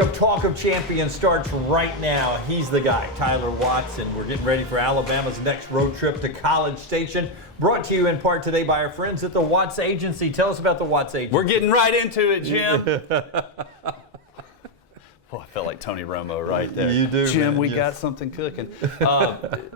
Cup Talk of Champions starts right now. He's the guy, Tyler Watson. We're getting ready for Alabama's next road trip to College Station. Brought to you in part today by our friends at the Watts Agency. Tell us about the Watts Agency. We're getting right into it, Jim. Oh, I felt like Tony Romo right there. You do, Jim, man. we Yes. got something cooking.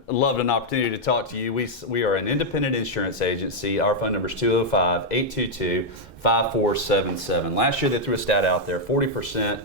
Loved an opportunity to talk to you. We are an independent insurance agency. Our phone number is 205-822-5477. Last year they threw a stat out there, 40%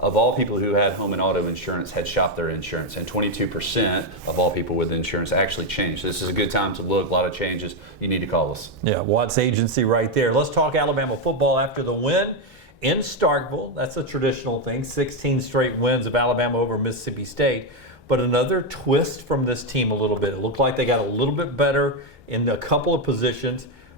of all people who had home and auto insurance had shopped their insurance, and 22% of all people with insurance actually changed. This is a good time to look. A lot of changes. You need to call us. Yeah, Watts Agency right there. Let's talk Alabama football after the win in Starkville. That's a traditional thing, 16 straight wins of Alabama over Mississippi State. But another twist from this team a little bit. It looked like they got a little bit better in a couple of positions.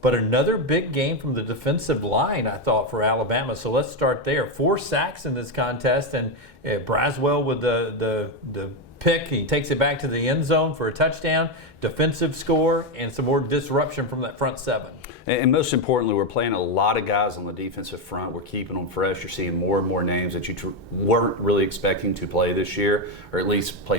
But another big game from the defensive line, I thought, for Alabama. So let's start there. 4 sacks in this contest, and Braswell with the pick. He takes it back to the end zone for a touchdown, defensive score, and some more disruption from that front seven. And most importantly, we're playing a lot of guys on the defensive front. We're keeping them fresh. You're seeing more and more names that you weren't really expecting to play this year, or at least play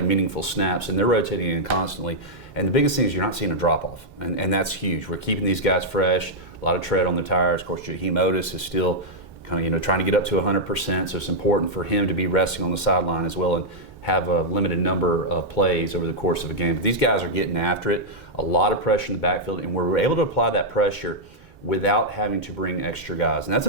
meaningful snaps, and they're rotating in constantly. And the biggest thing is you're not seeing a drop-off, and that's huge. We're keeping these guys fresh, a lot of tread on the tires. Of course, Jaheim Otis is still kind of, trying to get up to 100%, so it's important for him to be resting on the sideline as well and have a limited number of plays over the course of a game. But these guys are getting after it, a lot of pressure in the backfield, and we're able to apply that pressure without having to bring extra guys. And that's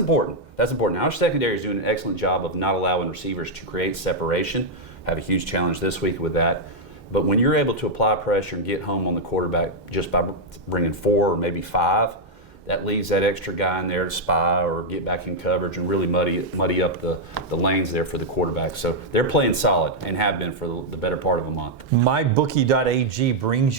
important. That's important. Now, our secondary is doing an excellent job of not allowing receivers to create separation. Have a huge challenge this week with that. But when you're able to apply pressure and get home on the quarterback just by bringing 4 or maybe 5, that leaves that extra guy in there to spy or get back in coverage and really muddy up the lanes there for the quarterback. So they're playing solid and have been for the better part of a month. MyBookie.ag brings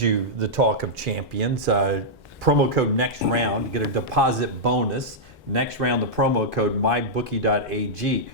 you the talk of champions. Promo code next round, get a deposit bonus. Next round, the promo code MyBookie.ag.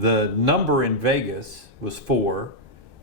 The number in Vegas was 4,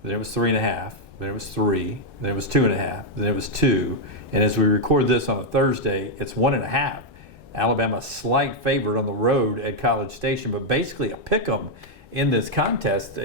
then it was 3.5, then it was 3, then it was 2.5, then it was 2. And as we record this on a Thursday, it's 1.5. Alabama slight favorite on the road at College Station, but basically a pick'em in this contest.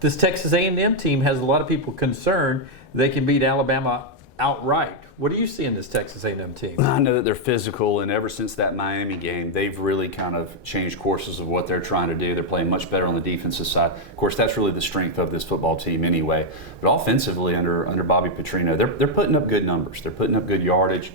This Texas A&M team has a lot of people concerned they can beat Alabama outright. What do you see in this Texas A&M team? I know that they're physical, and ever since that Miami game, they've really kind of changed courses of what they're trying to do. They're playing much better on the defensive side. Of course, that's really the strength of this football team anyway. But offensively, under Bobby Petrino, they're putting up good numbers. They're putting up good yardage,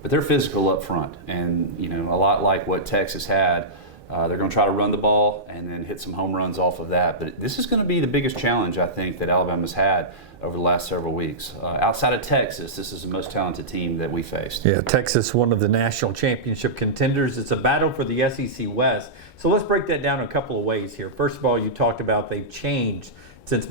but they're physical up front. And, a lot like what Texas had, they're going to try to run the ball and then hit some home runs off of that. But this is going to be the biggest challenge, I think, that Alabama's had over the last several weeks. Outside of Texas, this is the most talented team that we faced. Yeah, Texas, one of the national championship contenders. It's a battle for the SEC West. So let's break that down in a couple of ways here. First of all, you talked about they've changed since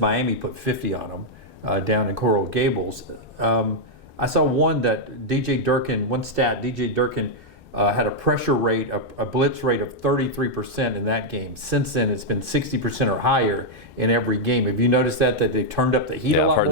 Miami put 50 on them down in Coral Gables. I saw one that DJ Durkin had a pressure rate, a blitz rate of 33% in that game. Since then, it's been 60% or higher in every game. Have you noticed that they turned up the heat a lot more? Yeah,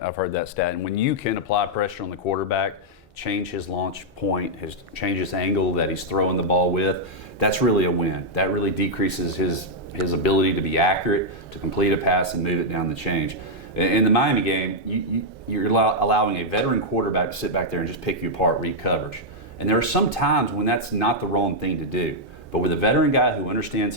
I've heard that stat. And when you can apply pressure on the quarterback, change his launch point, change his angle that he's throwing the ball with, that's really a win. That really decreases his ability to be accurate, to complete a pass and move it down the change. In the Miami game, you're allowing a veteran quarterback to sit back there and just pick you apart, read coverage. And there are some times when that's not the wrong thing to do. But with a veteran guy who understands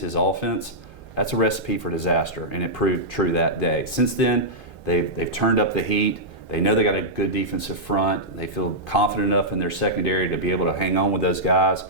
his offense, that's a recipe for disaster, and it proved true that day. Since then, they've turned up the heat. They know they got a good defensive front. They feel confident enough in their secondary to be able to hang on with those guys.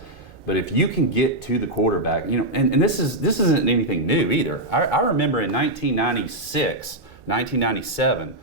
But if you can get to the quarterback, and this isn't anything new either. I remember in 1997,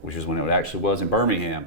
which is when it actually was in Birmingham,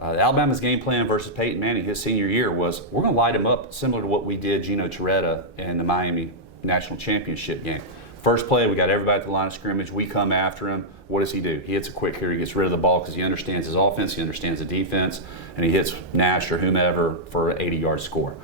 Alabama's game plan versus Peyton Manning his senior year was, we're going to light him up similar to what we did Gino Torretta in the Miami National Championship game. First play, we got everybody at the line of scrimmage. We come after him. What does he do? He hits a quick hitter. He gets rid of the ball because he understands his offense, he understands the defense, and he hits Nash or whomever for an 80-yard score.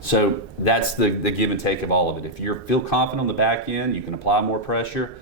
So that's the give and take of all of it. If you feel confident on the back end, you can apply more pressure.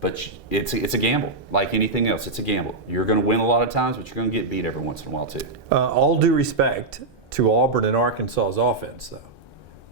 But it's a gamble, like anything else. It's a gamble. You're going to win a lot of times, but you're going to get beat every once in a while too. All due respect to Auburn and Arkansas's offense,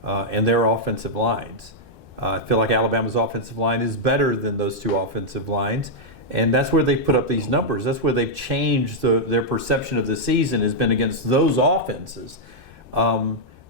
though, and their offensive lines. I feel like Alabama's offensive line is better than those two offensive lines. And that's where they put up these numbers. That's where they've changed their perception of the season has been against those offenses.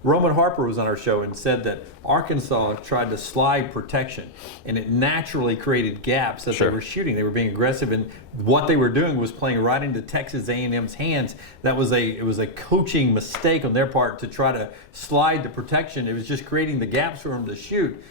Roman Harper was on our show and said that Arkansas tried to slide protection, and it naturally created gaps as they were shooting. They were being aggressive, and what they were doing was playing right into Texas A&M's hands. It was a coaching mistake on their part to try to slide the protection. It was just creating the gaps for them to shoot.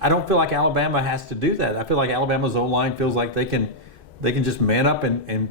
I don't feel like Alabama has to do that. I feel like Alabama's O-line feels like they can just man up and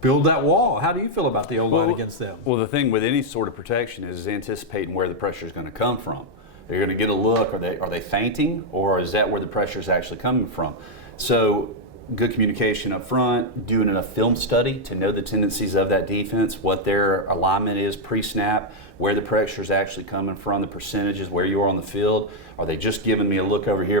build that wall. How do you feel about the O-line against them? Well, the thing with any sort of protection is anticipating where the pressure is going to come from. You're going to get a look. Are they feinting, or is that where the pressure is actually coming from? So good communication up front, doing enough film study to know the tendencies of that defense, what their alignment is pre-snap, where the pressure is actually coming from, the percentages, where you are on the field. Are they just giving me a look over here,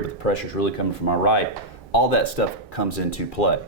but the pressure is really coming from my right? All that stuff comes into play.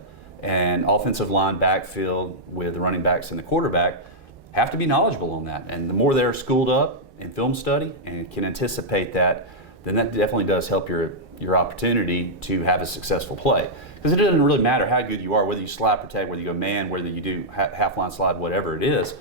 And offensive line, backfield with the running backs and the quarterback have to be knowledgeable on that. And the more they're schooled up in film study and can anticipate that, then that definitely does help your opportunity to have a successful play. Because it doesn't really matter how good you are, whether you slide protect, whether you go man, whether you do half line slide, whatever it is.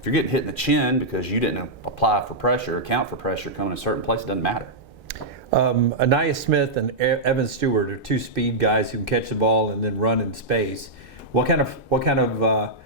If you're getting hit in the chin because you didn't apply for pressure, account for pressure coming in a certain place, it doesn't matter. Anaya Smith and Evan Stewart are two speed guys who can catch the ball and then run in space. What kind of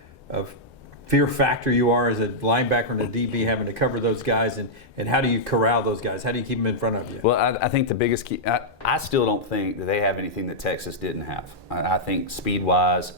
fear factor you are as a linebacker and a DB having to cover those guys, and how do you corral those guys? How do you keep them in front of you? Well, I think the biggest key, I still don't think that they have anything that Texas didn't have. I think speed-wise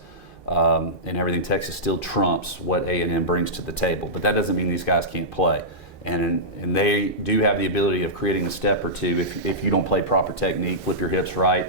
and everything, Texas still trumps what A&M brings to the table. But that doesn't mean these guys can't play. And they do have the ability of creating a step or two if you don't play proper technique, flip your hips right,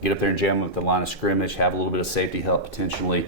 get up there and jam them with the line of scrimmage, have a little bit of safety help potentially.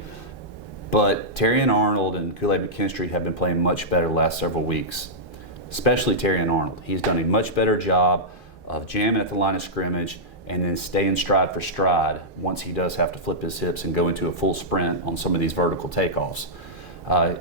But Terrion Arnold and Kool-Aid McKinstry have been playing much better the last several weeks, especially Terrion Arnold. He's done a much better job of jamming at the line of scrimmage and then staying stride for stride once he does have to flip his hips and go into a full sprint on some of these vertical takeoffs.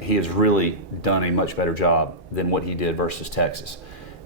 He has really done a much better job than what he did versus Texas.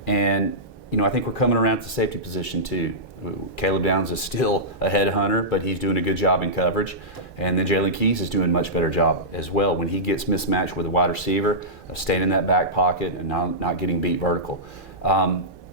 And, I think we're coming around to the safety position too. Caleb Downs is still a headhunter, but he's doing a good job in coverage. And then Jalen Keys is doing a much better job as well when he gets mismatched with a wide receiver, of staying in that back pocket and not getting beat vertical.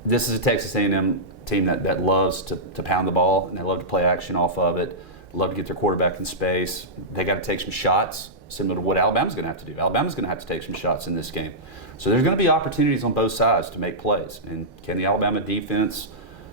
This is a Texas A&M team that loves to pound the ball, and they love to play action off of it, love to get their quarterback in space. They got to take some shots, similar to what Alabama's going to have to do. Alabama's going to have to take some shots in this game. So there's going to be opportunities on both sides to make plays. And can the Alabama defense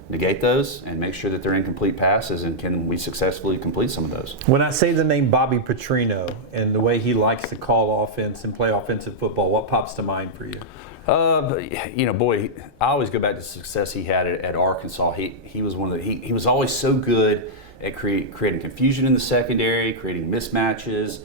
negate those and make sure that they're incomplete passes, and can we successfully complete some of those? When I say the name Bobby Petrino and the way he likes to call offense and play offensive football, what pops to mind for you? Boy, I always go back to the success he had at Arkansas. He was he was always so good at creating confusion in the secondary, creating mismatches.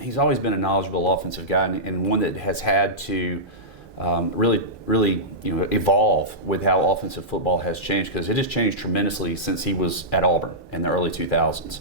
He's always been a knowledgeable offensive guy, and one that has had to really evolve with how offensive football has changed, because it has changed tremendously since he was at Auburn in the early 2000s,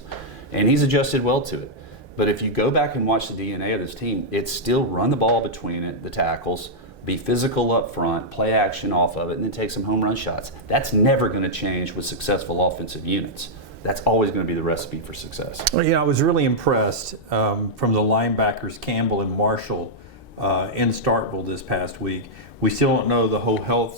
and he's adjusted well to it. But if you go back and watch the DNA of this team, it's still run the ball between the tackles, be physical up front, play action off of it, and then take some home run shots. That's never going to change with successful offensive units. That's always going to be the recipe for success. Well, I was really impressed from the linebackers Campbell and Marshall in Starkville this past week. We still don't know the whole health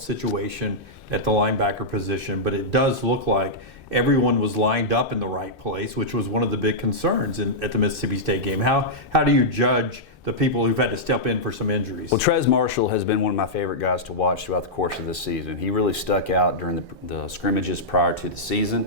situation at the linebacker position, but it does look like everyone was lined up in the right place, which was one of the big concerns at the Mississippi State game. How do you judge the people who've had to step in for some injuries? Well, Trez Marshall has been one of my favorite guys to watch throughout the course of this season. He really stuck out during the scrimmages prior to the season.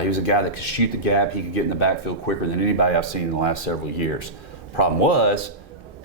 He was a guy that could shoot the gap. He could get in the backfield quicker than anybody I've seen in the last several years. Problem was,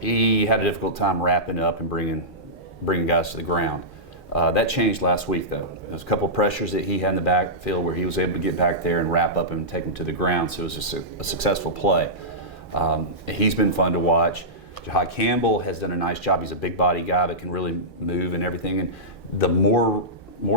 he had a difficult time wrapping up and bringing guys to the ground. That changed last week, though. There was a couple of pressures that he had in the backfield where he was able to get back there and wrap up and take them to the ground, so it was a successful play. He's been fun to watch. Jahai Campbell has done a nice job. He's a big body guy that can really move and everything. And the more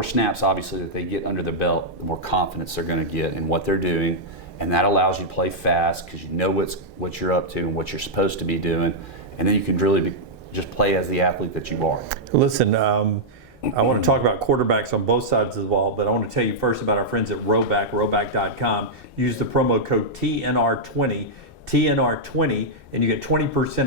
snaps, obviously, that they get under their belt, the more confidence they're going to get in what they're doing. And that allows you to play fast because you know what you're up to and what you're supposed to be doing. And then you can really just play as the athlete that you are. Listen, I want to talk about quarterbacks on both sides of the ball, but I want to tell you first about our friends at rowback.com. Use the promo code TNR20, TNR20, and you get 20%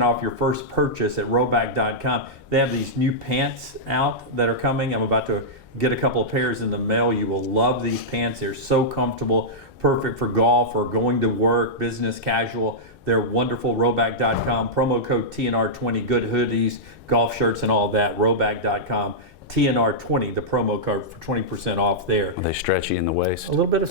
off your first purchase at rowback.com. They have these new pants out that are coming. I'm about to get a couple of pairs in the mail. You will love these pants. They're so comfortable, perfect for golf or going to work, business casual. They're wonderful. Rowback.com, promo code TNR20, good hoodies, golf shirts, and all that. Rowback.com, TNR20, the promo code for 20% off there. Are they stretchy in the waist? A little bit of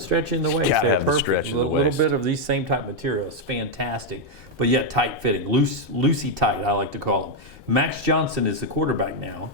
stretch in the waist. Gotta They're have the perfect. stretch in the A little waist. bit of these same type materials. Fantastic, but yet tight fitting, loosey tight, I like to call them. Max Johnson is the quarterback now,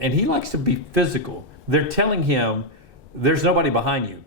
and he likes to be physical. They're telling him there's nobody behind you.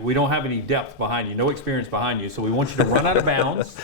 We don't have any depth behind you, no experience behind you, so we want you to run out of bounds.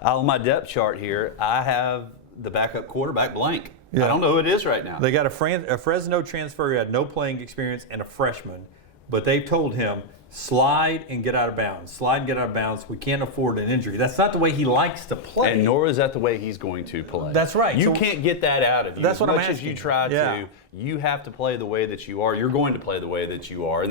On my depth chart here, I have the backup quarterback blank. Yeah. I don't know who it is right now. They got a Fresno transfer who had no playing experience and a freshman, but they told him, slide and get out of bounds. Slide and get out of bounds. We can't afford an injury. That's not the way he likes to play. And nor is that the way he's going to play. That's right. You So- can't get that out of you. That's as what I'm much as asking. you try Yeah. to, you have to play the way that you are. You're going to play the way that you are and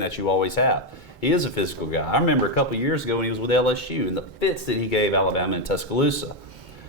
that you always have. He is a physical guy. I remember a couple of years ago when he was with LSU and the fits that he gave Alabama in Tuscaloosa.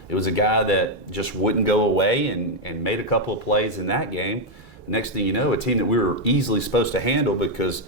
It was a guy that just wouldn't go away and made a couple of plays in that game. Next thing you know, a team that we were easily supposed to handle because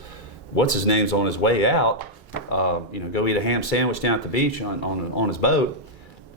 what's his name's on his way out, go eat a ham sandwich down at the beach on his boat.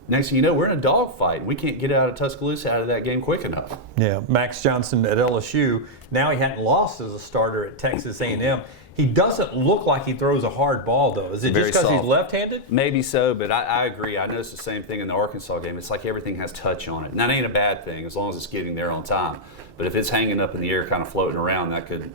Next thing you know, we're in a dogfight. We can't get out of Tuscaloosa out of that game quick enough. Yeah, Max Johnson at LSU. Now he hadn't lost as a starter at Texas A&M. He doesn't look like he throws a hard ball, though. Is it Very just because he's soft. left-handed? Maybe so, but I agree. I noticed the same thing in the Arkansas game. It's like everything has touch on it. And that ain't a bad thing as long as it's getting there on time. But if it's hanging up in the air, kind of floating around, that could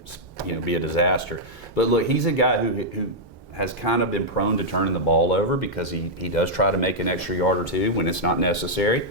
be a disaster. But look, he's a guy who has kind of been prone to turning the ball over because he does try to make an extra yard or two when it's not necessary.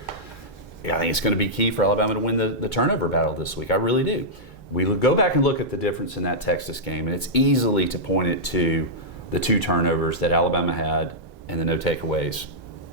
I think it's going to be key for Alabama to win the turnover battle this week. I really do. We go back and look at the difference in that Texas game, and it's easily to point it to the 2 turnovers that Alabama had and the no takeaways,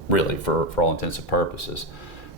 really, for all intents and purposes.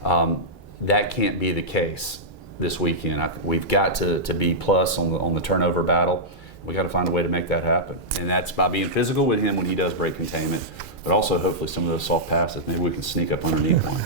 That can't be the case this weekend. We've got to be plus on the turnover battle. We got to find a way to make that happen, and that's by being physical with him when he does break containment, but also hopefully some of those soft passes, maybe we can sneak up underneath one.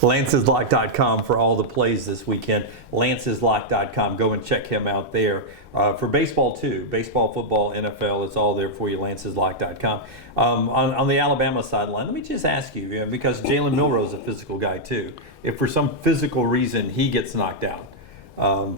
Lance'sLock.com for all the plays this weekend. Lance'sLock.com. Go and check him out there. For baseball, too. Baseball, football, NFL, it's all there for you, Lance'sLock.com. On the Alabama sideline, let me just ask you, because Jalen Milroe is a physical guy, too. If for some physical reason he gets knocked out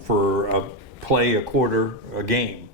for a play, a quarter, a game,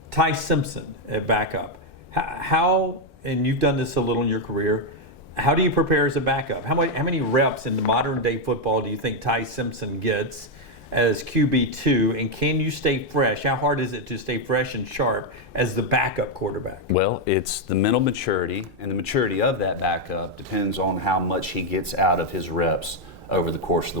Ty Simpson at backup, how, and you've done this a little in your career, how do you prepare as a backup? How many reps in the modern day football do you think Ty Simpson gets as QB2, and can you stay fresh? How hard is it to stay fresh and sharp as the backup quarterback? Well, it's the mental maturity, and the maturity of that backup depends on how much he gets out of his reps over the course of the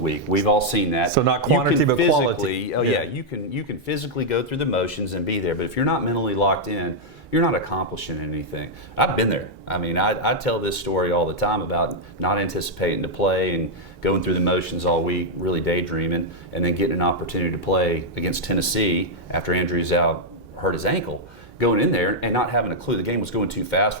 week. We've all seen that. So not quantity, but quality. Oh yeah, you can physically go through the motions and be there, but if you're not mentally locked in, you're not accomplishing anything. I've been there. I mean, I tell this story all the time about not anticipating to play and going through the motions all week, really daydreaming, and then getting an opportunity to play against Tennessee after Andrews hurt his ankle, going in there and not having a clue. The game was going too fast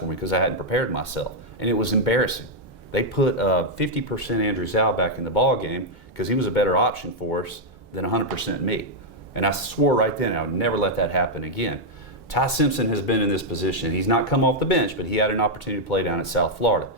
for me because I hadn't prepared myself, and it was embarrassing. They put 50% Andrews back in the ball game because he was a better option for us than 100% me. And I swore right then I would never let that happen again. Ty Simpson has been in this position. He's not come off the bench, but he had an opportunity to play down at South Florida.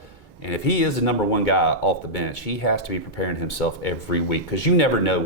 And if he is the number 1 guy off the bench, he has to be preparing himself every week because you never know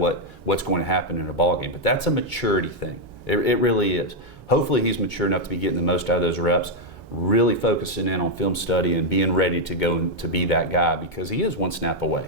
what's going to happen in a ball game. But that's a maturity thing. It really is. Hopefully he's mature enough to be getting the most out of those reps, really focusing in on film study and being ready to go to be that guy because he is one snap away.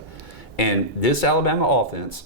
And this Alabama offense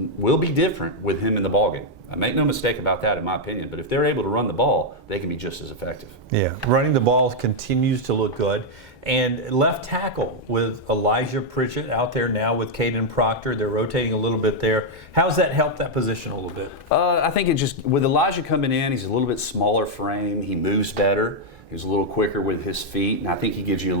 will be different with him in the ballgame. I make no mistake about that in my opinion, but if they're able to run the ball, they can be just as effective. Yeah, running the ball continues to look good. And left tackle with Elijah Pritchett out there now with Caden Proctor. They're rotating a little bit there. How's that helped that position a little bit? I think with Elijah coming in, he's a little bit smaller frame. He moves better. He's a little quicker with his feet, and I think he gives you a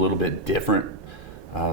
little bit different,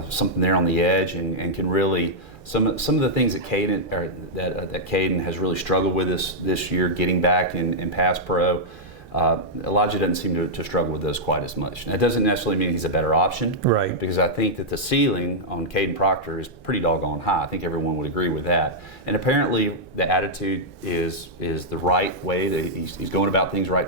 something there on the edge and can really some of the things that Caden has really struggled with this year, getting back in pass pro. Elijah doesn't seem to struggle with those quite as much. That doesn't necessarily mean he's a better option, right? Because I think that the ceiling on Caden Proctor is pretty doggone high. I think everyone would agree with that. And apparently, the attitude is the right way. That he's going about things right,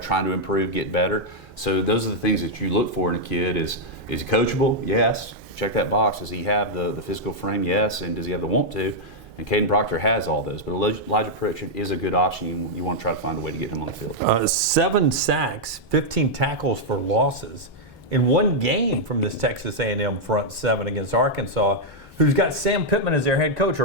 trying to improve, get better. So those are the things that you look for in a kid. Is he coachable? Yes. Check that box. Does he have the physical frame? Yes. And does he have the want to? And Caden Proctor has all those. But Elijah Pritchard is a good option. You want to try to find a way to get him on the field. 7 sacks, 15 tackles for losses in one game from this Texas A&M front 7 against Arkansas, who's got Sam Pittman as their head coach, a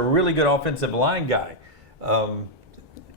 really good offensive line guy.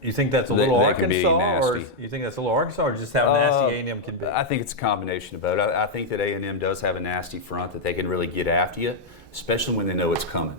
You think that's a little Arkansas, or you think that's a little Arkansas, or just how nasty A&M can be? I think it's a combination of both. I think that A&M does have a nasty front that they can really get after you, especially when they know it's coming.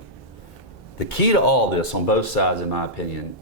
The key to all this on both sides, in my opinion,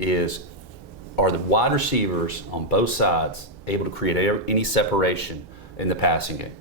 are the wide receivers on both sides able to create any separation in the passing game?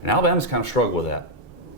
And Alabama's kind of struggled with that.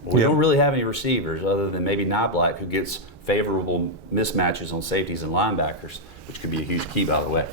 We don't really have any receivers other than maybe Nyblack, who gets favorable mismatches on safeties and linebackers, which could be a huge key, by the way.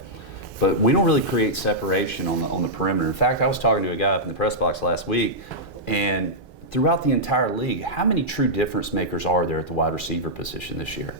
But we don't really create separation on the perimeter. In fact, I was talking to a guy up in the press box last week, and throughout the entire league, how many true difference makers are there at the wide receiver position this year?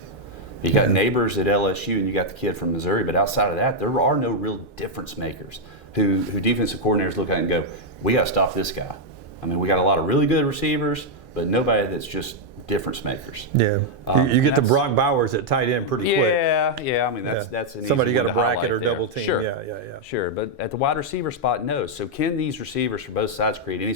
You got Neighbors at LSU, and you got the kid from Missouri, but outside of that, there are no real difference makers who defensive coordinators look at and go, we got to stop this guy. I mean, we got a lot of really good receivers, but nobody that's just difference makers. Yeah, you get the Brock Bowers at tight end pretty quick. Yeah. I mean, that's an somebody easy got one a to bracket highlight or there. double team. Sure. Yeah. Sure, but at the wide receiver spot, no. So can these receivers from both sides create any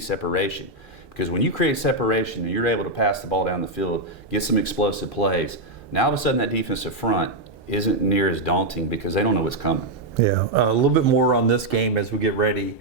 separation? Because when you create separation and you're able to pass the ball down the field, get some explosive plays, now all of a sudden that defensive front isn't near as daunting because they don't know what's coming. Yeah, a little bit more on this game as we get ready.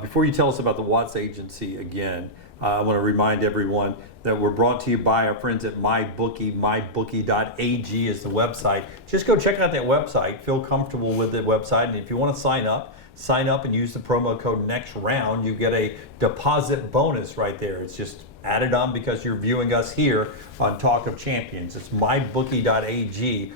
Before you tell us about the Watts Agency again, I want to remind everyone that we're brought to you by our friends at MyBookie. MyBookie.ag is the website. Just go check out that website. Feel comfortable with the website. And if you want to sign up and use the promo code NEXTROUND. You get a deposit bonus right there. It's just added on because you're viewing us here on Talk of Champions. It's MyBookie.ag,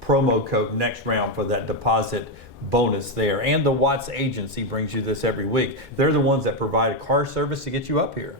promo code NEXTROUND for that deposit bonus there. And the Watts Agency brings you this every week. They're the ones that provide a car service to get you up here.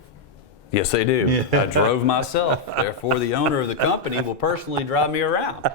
Yes, they do. Yeah. I drove myself. Therefore, the owner of the company will personally drive me around.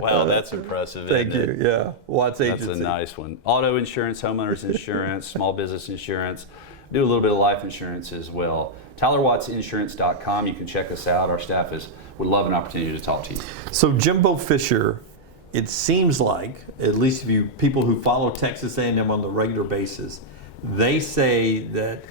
Wow, that's impressive. Thank you. Yeah, Watts Agency. That's a nice one. Auto insurance, homeowners insurance, small business insurance. Do a little bit of life insurance as well. TylerWattsInsurance.com. You can check us out. Our staff would love an opportunity to talk to you. So Jimbo Fisher, it seems like, at least if you people who follow Texas A&M on the regular basis, they say that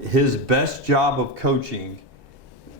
his best job of coaching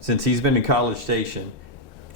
since he's been in College Station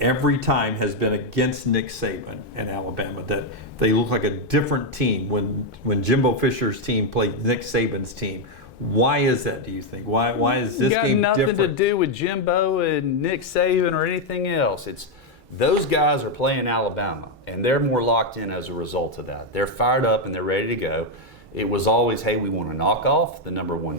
every time has been against Nick Saban and Alabama, that they look like a different team when Jimbo Fisher's team played Nick Saban's team. Why is that, do you think? Why is this game different? Got nothing to do with Jimbo and Nick Saban or anything else. It's those guys are playing Alabama, and they're more locked in as a result of that. They're fired up and they're ready to go. It was always, hey, we want to knock off the number one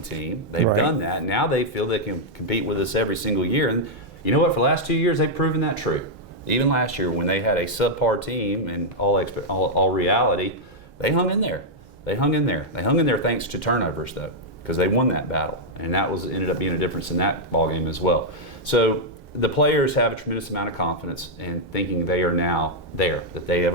team. They've done that. Now they feel they can compete with us every single year. And you know what? For the last 2 years, they've proven that true. Even last year when they had a subpar team and all reality, they hung in there. They hung in there thanks to turnovers, though, because they won that battle. And that ended up being a difference in that ballgame as well. So the players have a tremendous amount of confidence in thinking they are now there, that they have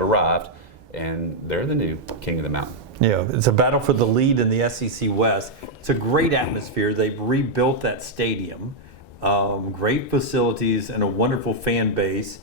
arrived, and they're the new king of the mountain. Yeah, it's a battle for the lead in the SEC West. It's a great atmosphere. They've rebuilt that stadium, great facilities, and a wonderful fan base.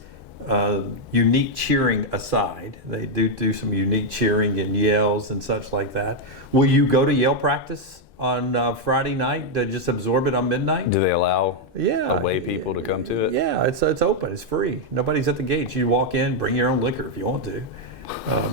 Unique cheering aside, they do some unique cheering and yells and such like that. Will you go to Yale practice on Friday night to just absorb it on midnight? Do they allow away people to come to it? Yeah, it's open. It's free. Nobody's at the gates. You walk in, bring your own liquor if you want to.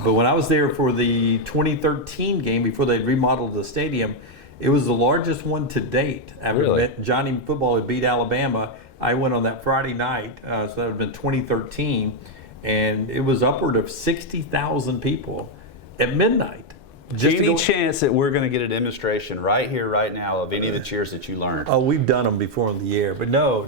But when I was there for the 2013 game, before they remodeled the stadium, it was the largest one to date. After Johnny Football had beat Alabama, I went on that Friday night, so that would have been 2013, and it was upward of 60,000 people at midnight. Any chance that we're going to get a demonstration right here, right now, of any of the cheers that you learned? Oh, we've done them before in the air, but no.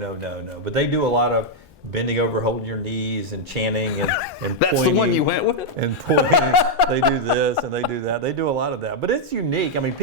But they do a lot of bending over, holding your knees, and chanting and That's pointing. the one you went with? And pointing. They do this and they do that. They do a lot of that. But it's unique. I mean,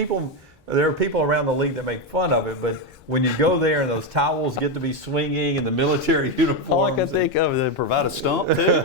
there are people around the league that make fun of it, but when you go there and those towels get to be swinging and the military uniforms. All I can think of is they provide a stump, too.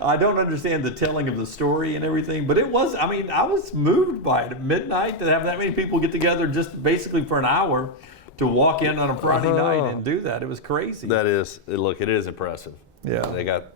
I don't understand the telling of the story and everything, but it was, I mean, I was moved by it at midnight to have that many people get together just basically for an hour to walk in on a Friday night and do that. It was crazy. That is, look, it is impressive. Yeah.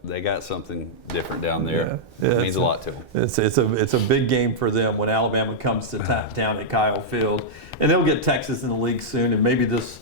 They got something different down there. Yeah, It means a lot to them. It's a big game for them when Alabama comes to town at Kyle Field, and they'll get Texas in the league soon, and maybe this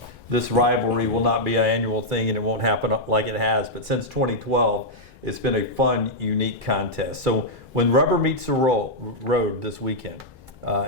rivalry will not be an annual thing and it won't happen like it has, but since 2012, it's been a fun, unique contest. So when rubber meets the road this weekend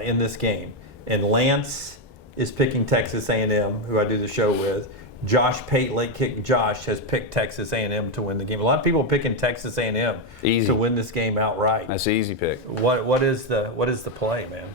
in this game, and Lance is picking Texas A&M, who I do the show with, Josh Pate, Lake Kick Josh, has picked Texas A&M to win the game. A lot of people are picking Texas A&M to win this game outright. That's an easy pick. What is the play, man?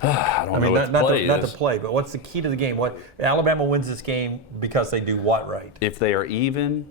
I don't know what the play is. Not the play, but what's the key to the game? What Alabama wins this game because they do what right? If they are even,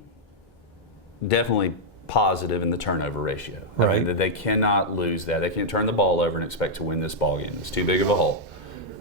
definitely positive in the turnover ratio. Right. I mean, they cannot lose that. They can't turn the ball over and expect to win this ball game. It's too big of a hole.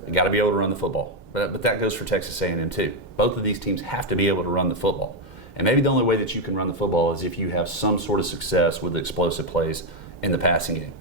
You got to be able to run the football. But that goes for Texas A&M too. Both of these teams have to be able to run the football. And maybe the only way that you can run the football is if you have some sort of success with explosive plays in the passing game.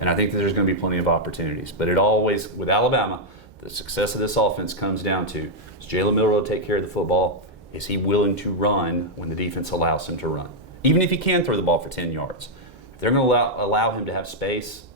And I think that there's going to be plenty of opportunities. But it always, with Alabama, the success of this offense comes down to, is Jalen Milroe take care of the football? Is he willing to run when the defense allows him to run? Even if he can throw the ball for 10 yards. If they're going to allow him to have space,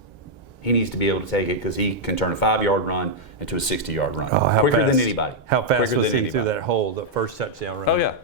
he needs to be able to take it because he can turn a 5-yard run into a 60-yard run. Quicker than anybody. How fast was he through that hole, the first touchdown run? Oh, yeah,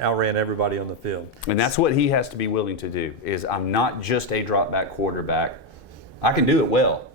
outran everybody on the field. And that's what he has to be willing to do, is I'm not just a drop-back quarterback. I can do it well.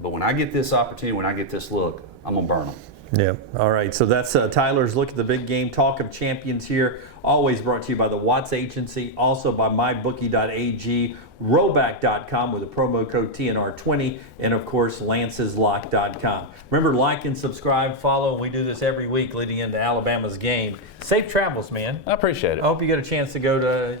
But when I get this opportunity, when I get this look, I'm going to burn them. Yeah. All right. So that's Tyler's look at the big game. Talk of champions here. Always brought to you by the Watts Agency. Also by mybookie.ag, roback.com with the promo code TNR20, and of course lanceslock.com. Remember, like and subscribe, follow, and we do this every week leading into Alabama's game. Safe travels, man. I appreciate it. I hope you get a chance to go to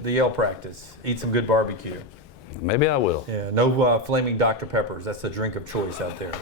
the Yale practice. Eat some good barbecue. Maybe I will. Yeah, no flaming Dr. Peppers. That's the drink of choice out there.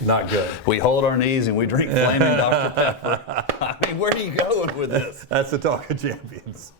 Not good. We hold our knees and we drink flaming Dr. Pepper. I mean, where are you going with this? That's the Talk of Champions.